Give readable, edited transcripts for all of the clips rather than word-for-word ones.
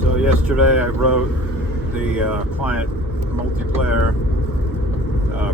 So yesterday I wrote the client multiplayer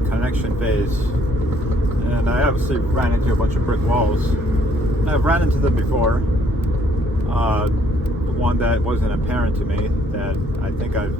connection phase, and I obviously ran into a bunch of brick walls. I've ran into them before. The one that wasn't apparent to me that I think I've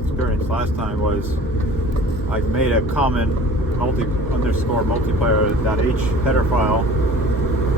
experienced last time was I made a common multiplayer.h header file,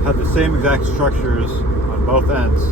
had the same exact structures on both ends,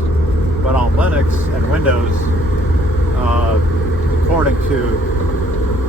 but on Linux and Windows, according to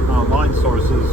online sources,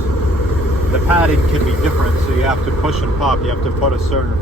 the padding can be different, so you have to push and pop. You have to put a certain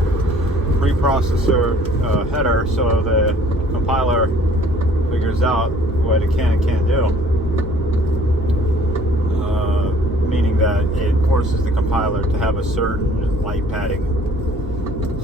preprocessor header so the compiler figures out what it can and can't do. Meaning that it forces the compiler to have a certain light padding,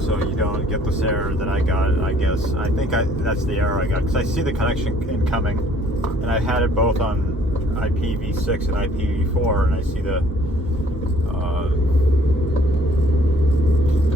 so you don't get this error that I got. I guess that's the error I got, because I see the connection incoming, and I had it both on IPv6 and IPv4, and I see the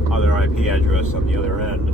other IP address on the other end.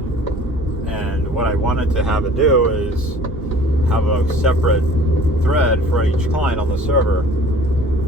And what I wanted to have it do is have a separate thread for each client on the server.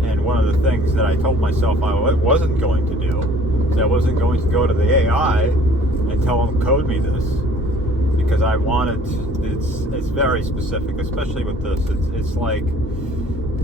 And one of the things that I told myself I wasn't going to do is I wasn't going to go to the AI and tell them code me this, because I wanted. It's very specific, especially with this. It's like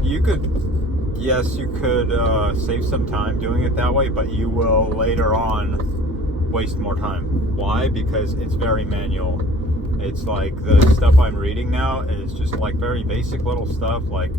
you could save some time doing it that way, but you will later on waste more time. Why? Because it's very manual. It's like the stuff I'm reading now is just like very basic little stuff, like,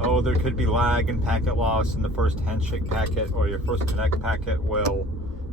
oh, there could be lag and packet loss, and the first handshake packet or your first connect packet will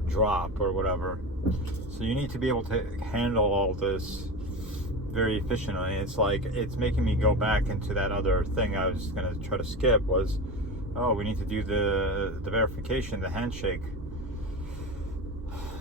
drop or whatever. So you need to be able to handle all this very efficiently. It's like, it's making me go back into that other thing I was going to try to skip was, oh, we need to do the verification, the handshake.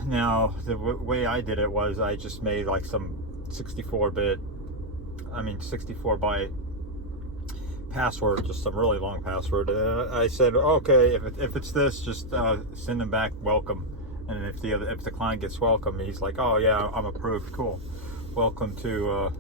Now, the way I did it was I just made like some 64-byte password, just some really long password. I said, okay, if it's this, just send them back welcome. And if the client gets welcome, he's like, oh yeah, I'm approved, cool. Welcome to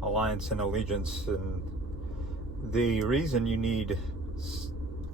Alliance and Allegiance. And the reason you need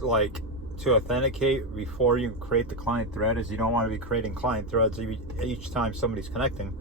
to authenticate before you create the client thread is you don't want to be creating client threads each time somebody's connecting.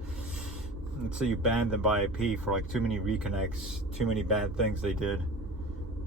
And so you ban them by IP for like too many reconnects, too many bad things they did.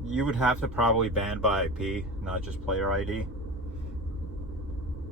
You would have to probably ban by IP, not just player ID.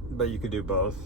But you could do both.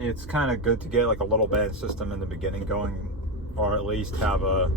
It's kind of good to get like a little ban system in the beginning going, or at least have a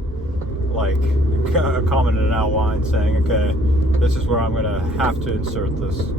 comment in an outline saying, okay, this is where I'm going to have to insert this,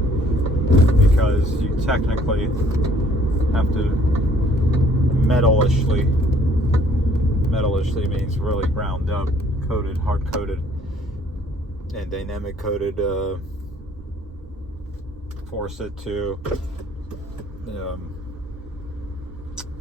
because you technically have to metallishly means really ground up, coded, hard coded, and dynamic coded, force it to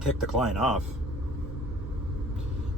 kick the client off.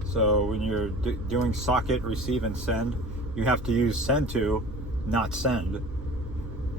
So when you're doing socket receive and send, you have to use send to, not send,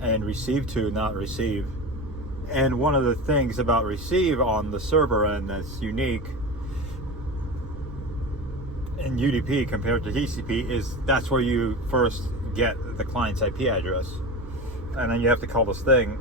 and receive to, not receive. And one of the things about receive on the server end that's unique in UDP compared to TCP is that's where you first get the client's IP address, and then you have to call this thing.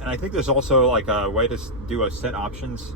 And I think there's also like a way to do a set options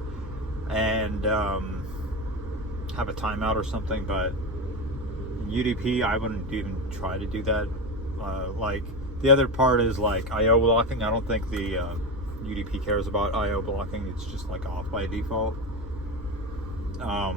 and have a timeout or something, but in UDP I wouldn't even try to do that. Like the other part is like IO blocking. I don't think the UDP cares about IO blocking. It's just like off by default. I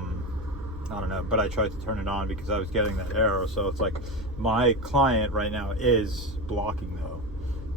don't know, but I tried to turn it on because I was getting that error. So it's like my client right now is blocking though.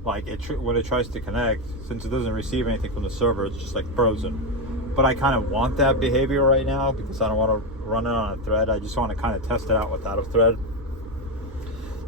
Like when it tries to connect, since it doesn't receive anything from the server, it's just like frozen. But I kind of want that behavior right now because I don't want to run it on a thread. I just want to kind of test it out without a thread.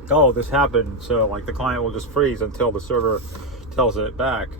Oh, this happened, so like the client will just freeze until the server tells it back.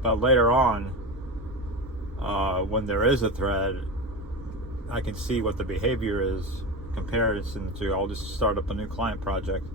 But later on, when there is a thread, I can see what the behavior is comparison to. I'll just start up a new client project.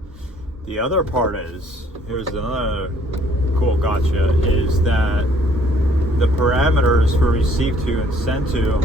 The other part is, here's another cool gotcha, is that the parameters for receive to and send to,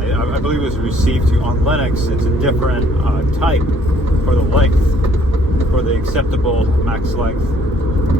I I believe it was received to on Linux. It's a different type for the length, for the acceptable max length.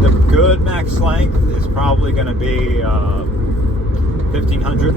The good max length is probably going to be 1500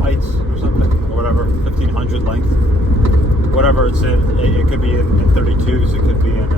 bytes or something, or whatever, 1500 length, whatever it's in. It could be in 32s, it could be in,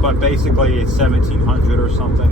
but basically it's 1700 or something.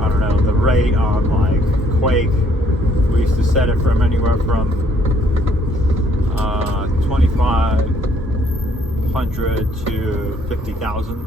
I don't know, the rate on like Quake, we used to set it from anywhere from 2500 to 50,000.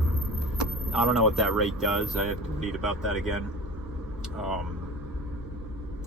I don't know what that rate does. I have to read about that again.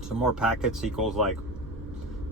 So more packets equals like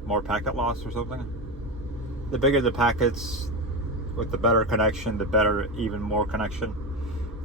more packet loss or something. The bigger the packets with the better connection, the better even more connection.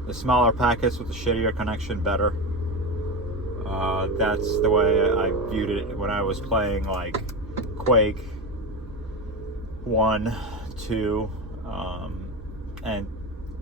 The smaller packets with the shittier connection, better. That's the way I viewed it when I was playing like Quake 1, 2, and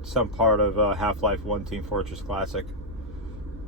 some part of Half-Life 1 Team Fortress Classic.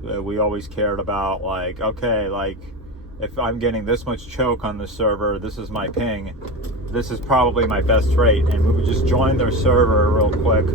We always cared about like, okay, like if I'm getting this much choke on the server, this is my ping, this is probably my best rate, and we would just join their server real quick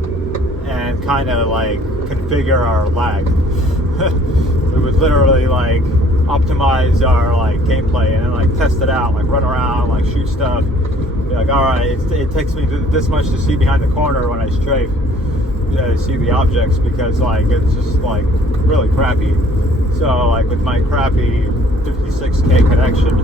and kind of like configure our lag. We would literally like optimize our like gameplay and then like test it out, like run around, like shoot stuff. Be like, all right, it takes me this much to see behind the corner when I strafe, see the objects, because like it's just like really crappy. So like with my crappy 56K connection,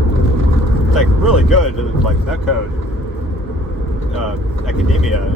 it's like really good. Like netcode, Academia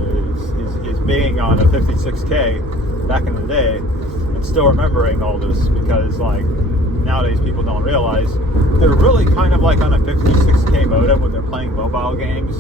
is being on a 56K back in the day, and still remembering all this, because like nowadays people don't realize they're really kind of like on a 56K modem when they're playing mobile games.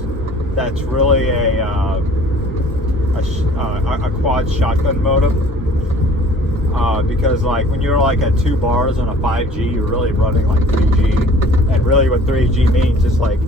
That's really a quad shotgun modem, because like when you're like at 2 bars on a 5G, you're really running like 3G, and really what 3G means is like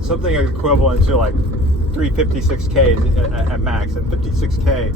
something equivalent to like 356K at max, and 56K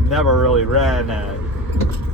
never really ran at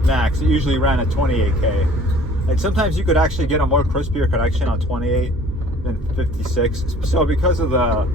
max. It usually ran at 28K. Like sometimes you could actually get a more crispier connection on 28 than 56. So because of the,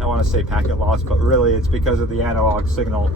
I want to say packet loss, but really it's because of the analog signal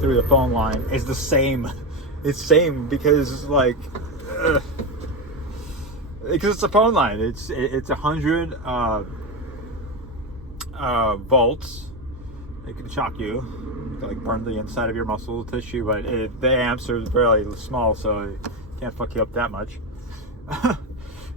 through the phone line is the same. It's same because like, because it's a phone line. It's 100 volts. It can shock you, like burn the inside of your muscle tissue, but the amps are really small, so it can't fuck you up that much.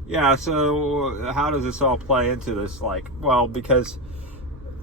Yeah, so how does this all play into this? Like, well, because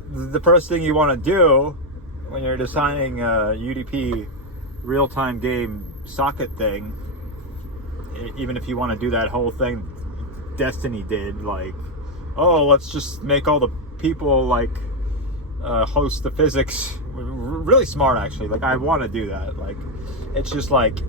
the first thing you want to do when you're designing a UDP real-time game socket thing, even if you want to do that whole thing Destiny did, like, oh, let's just make all the people like host the physics. Really smart, actually. Like, I want to do that. Like, it's just like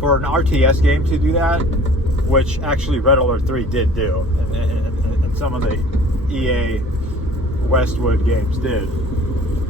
for an RTS game to do that, which actually Red Alert 3 did do, and some of the EA Westwood games did.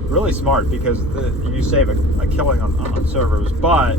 Really smart, because you save a killing on servers, but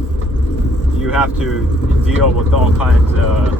you have to deal with all kinds of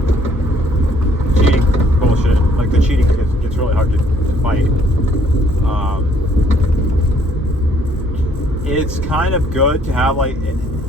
cheating bullshit. Like the cheating gets really hard to fight. It's kind of good to have like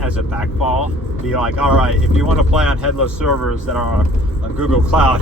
as a backfall, be like, all right, if you want to play on headless servers that are on Google Cloud,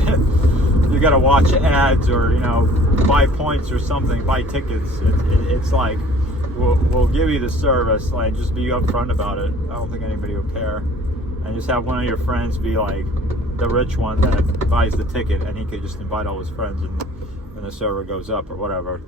you got to watch ads, or buy points or something, buy tickets. It's like we'll give you the service, like just be upfront about it. I don't think anybody will care, and just have one of your friends be like the rich one that buys the ticket, and he could just invite all his friends, and the server goes up or whatever.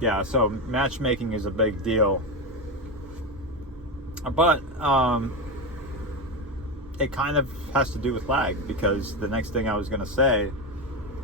Yeah, so matchmaking is a big deal, but it kind of has to do with lag, because the next thing I was going to say,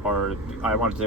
or I wanted to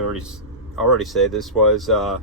already say this, was the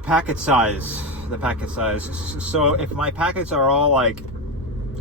packet size. The packet size. So if my packets are all like,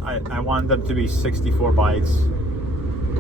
I want them to be 64 bytes.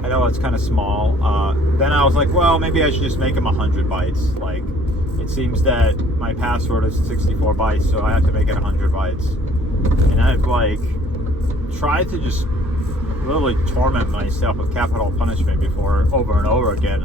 I know it's kind of small. Then I was like, well, maybe I should just make them 100 bytes. Like, it seems that my password is 64 bytes, so I have to make it 100 bytes. And I've like tried to just literally torment myself with capital punishment before, over and over again,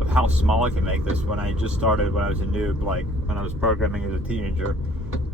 of how small I can make this when I just started, when I was a noob, like when I was programming as a teenager.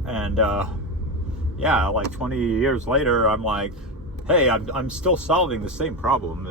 And yeah, like 20 years later, I'm like, hey, I'm still solving the same problem.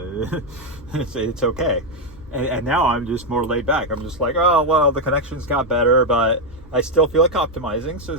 It's okay. And now I'm just more laid back. I'm just like, oh, well, the connections got better, but I still feel like optimizing, so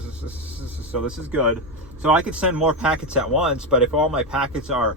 this is good. So I could send more packets at once, but if all my packets are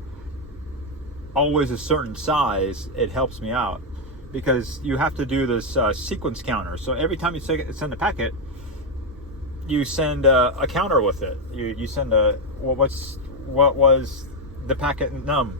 always a certain size, it helps me out. Because you have to do this sequence counter. So every time you send a packet, you send a counter with it. You send what was the packet num,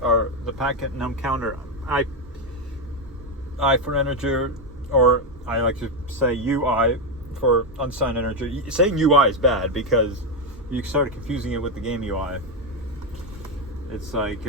or the packet num counter. I for integer, or I like to say UI for unsigned integer. Saying UI is bad because you started confusing it with the game UI. It's like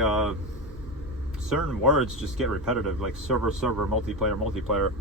certain words just get repetitive, like server, multiplayer,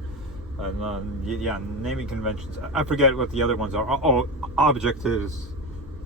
and yeah, naming conventions. I forget what the other ones are. Oh, object is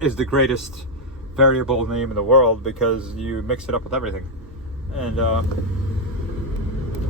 the greatest variable name in the world because you mix it up with everything. And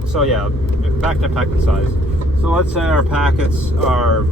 so yeah, back to packet size. So let's say our packets are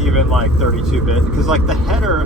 even like 32-bit, because like the header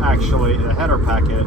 packet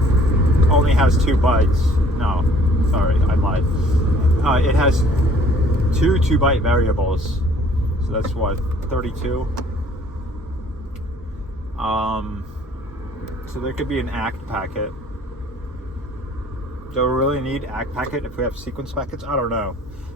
only has 2 bytes. No, sorry, I lied. It has 2 2-byte variables. So that's what, 32? So there could be an ACT packet. Do we really need ACT packet if we have sequence packets? I don't know.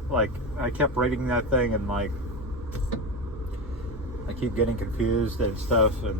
Like, I kept rating that thing and like I keep getting confused and stuff, and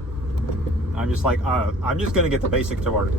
I'm just like, I'm just gonna get the basic to work.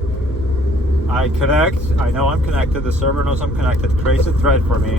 I connect, I know I'm connected, the server knows I'm connected, creates a thread for me,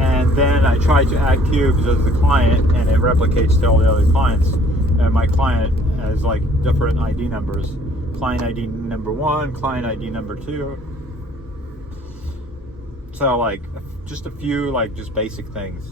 and then I try to add cubes as the client, and it replicates to all the other clients, and my client has like different ID numbers. Client ID number 1, client ID number 2. So like, just a few like just basic things.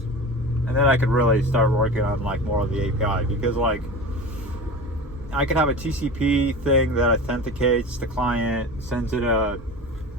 And then I could really start working on like more of the API, because like I could have a TCP thing that authenticates the client, sends it a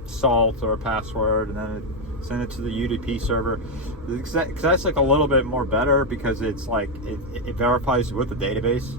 salt or a password, and then send it to the UDP server. Because that's like a little bit more better, because it's like it verifies with the database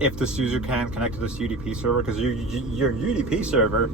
if this user can connect to this UDP server, because your UDP server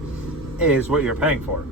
is what you're paying for.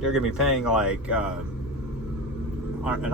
You're gonna be paying like an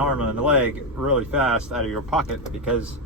arm and a leg really fast out of your pocket, because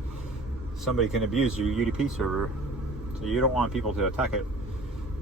somebody can abuse your UDP server. So you don't want people to attack it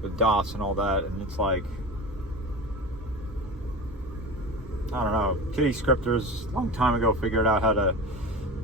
with DOS and all that. And it's like, I don't know, kitty scripters a long time ago figured out how to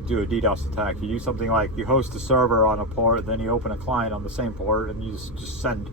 do a DDoS attack. You do something like you host a server on a port, then you open a client on the same port, and you just send.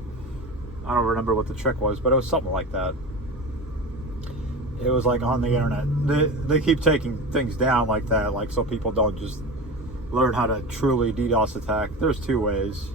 I don't remember what the trick was, but it was something like that. It was like on the internet. They keep taking things down like that, like so people don't just learn how to truly DDoS attack. There's 2 ways.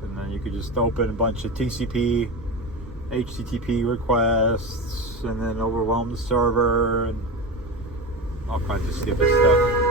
And then you could just open a bunch of TCP, HTTP requests, and then overwhelm the server, and all kinds of stupid stuff.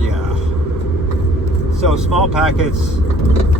Yeah. So small packets,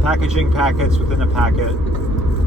packaging packets within a packet.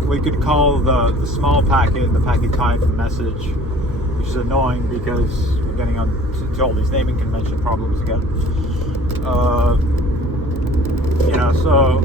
We could call the small packet the packet type message, which is annoying because we're getting on to all these naming convention problems again. Yeah, so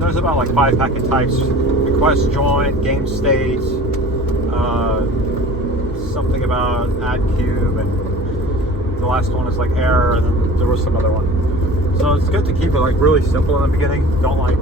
there's about like 5 packet types: request, join, game state, something about add cube, and the last one is like error, and then there was some other one. So it's good to keep it like really simple in the beginning. Don't like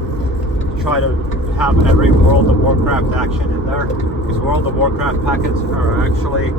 try to have every World of Warcraft action in there, because World of Warcraft packets are actually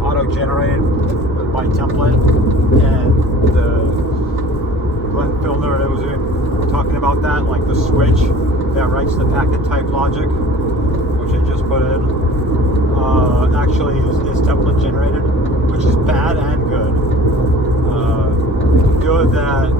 auto-generated by template, and Glenn Filner was talking about that, like the switch that writes the packet type logic, which I just put in, actually is template generated, which is bad and good. Good that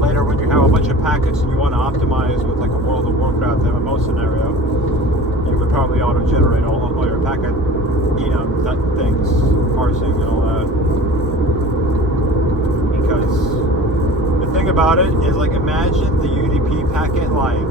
later when you have a bunch of packets and you want to optimize with like a World of Warcraft MMO scenario, you would probably auto-generate all your packet, that things, parsing and all that. Because the thing about about it is like imagine the UDP packet like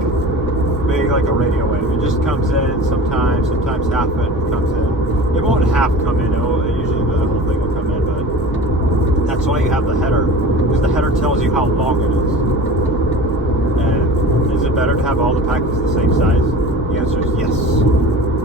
being like a radio wave. It just comes in sometimes half of it comes in. It won't half come in. Usually the whole thing will come in, but that's why you have the header, because the header tells you how long it is. And is it better to have all the packets the same size? The answer is yes.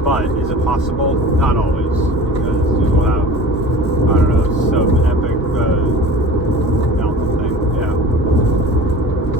But is it possible? Not always, because you will have, I don't know, some epic mountain thing. Yeah.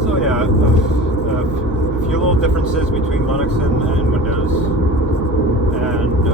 So yeah, a few little differences between Linux and Windows. And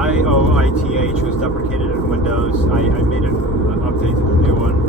IOITH was deprecated in Windows. I made an update to the new one.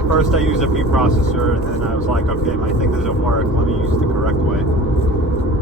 At first I used a preprocessor, and then I was like, okay, my thing doesn't work, let me use it the correct way.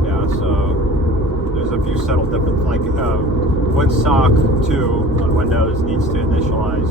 Yeah, so there's a few subtle differences. Like WinSock 2 on Windows needs to initialize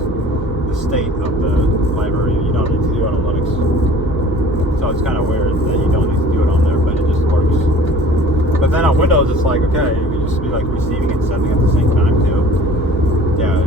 the state of the library. You don't need to do it on Linux. So it's kind of weird that you don't need to do it on there, but it just works. But then on Windows, it's like, okay, you can just be like receiving and sending at the same time too. Yeah,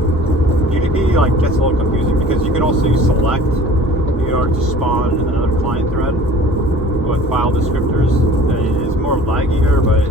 UDP like gets a little confusing because you can also use select in order to spawn another client thread with file descriptors. And it's more laggier, but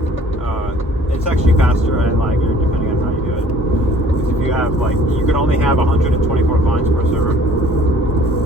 it's actually faster and laggier depending on how you do it. Because if you have like, you can only have 124 clients per server,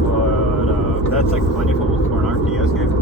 but that's like plentiful for an RTS game.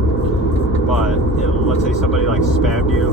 But let's say somebody like spammed you,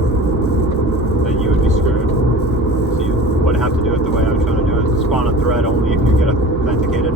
then you would be screwed. So you would have to do it the way I'm trying to do it. Spawn a thread only if you get authenticated,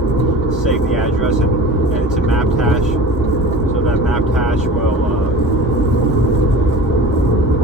save the address, and it's a mapped hash. So that mapped hash will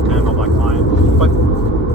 handle that client. But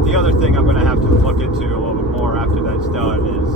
the other thing I'm going to have to look into a little bit more after that's done is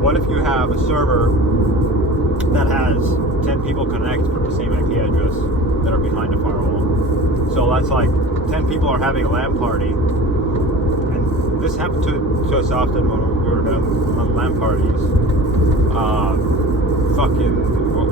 what if you have a server that has 10 people connect from the same IP address that are behind a firewall? So that's like 10 people are having a LAN party, and this happened to us often when we were on LAN parties.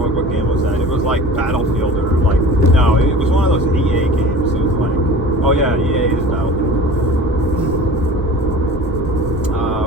What game was that? It was like Battlefield or like, no, it was one of those EA games. It was like, oh yeah, EA is Battlefield.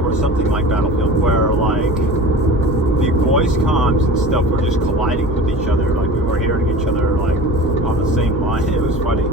Or something like Battlefield, where like the voice comms and stuff were just colliding with each other. Like we were hearing each other like on the same line. It was funny.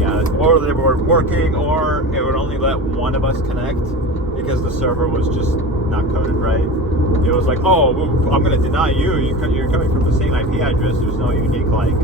Yeah, or they were working, or it would only let one of us connect because the server was just not coded right. It was like, oh, I'm going to deny you. You're coming from the same IP address. There's no unique, like,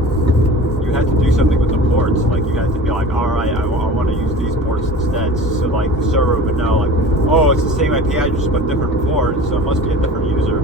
you had to do something with the ports. Like, you had to be like, all right, I want to use these ports instead. So, like, the server would know, like, oh, it's the same IP address but different ports, so it must be a different user.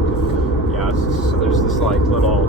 Yeah, so there's this, like, little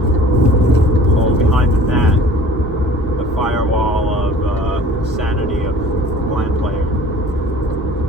hole behind the net, the firewall of sanity of LAN player.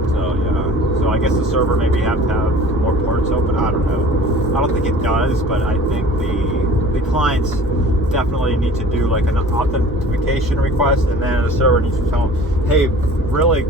So, yeah. So I guess the server maybe have to have more ports open. I don't know. I don't think it does, but I think the clients definitely need to do like an authentication request, and then the server needs to tell them, hey, really,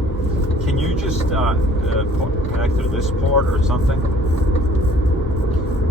can you just connect to this port or something?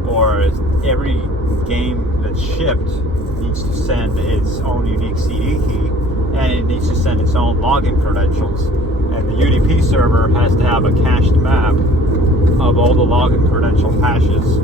Or every game that's shipped needs to send its own unique CD key, and it needs to send its own login credentials. And the UDP server has to have a cached map of all the login credential hashes,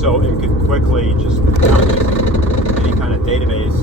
so it could quickly just, without using any kind of database,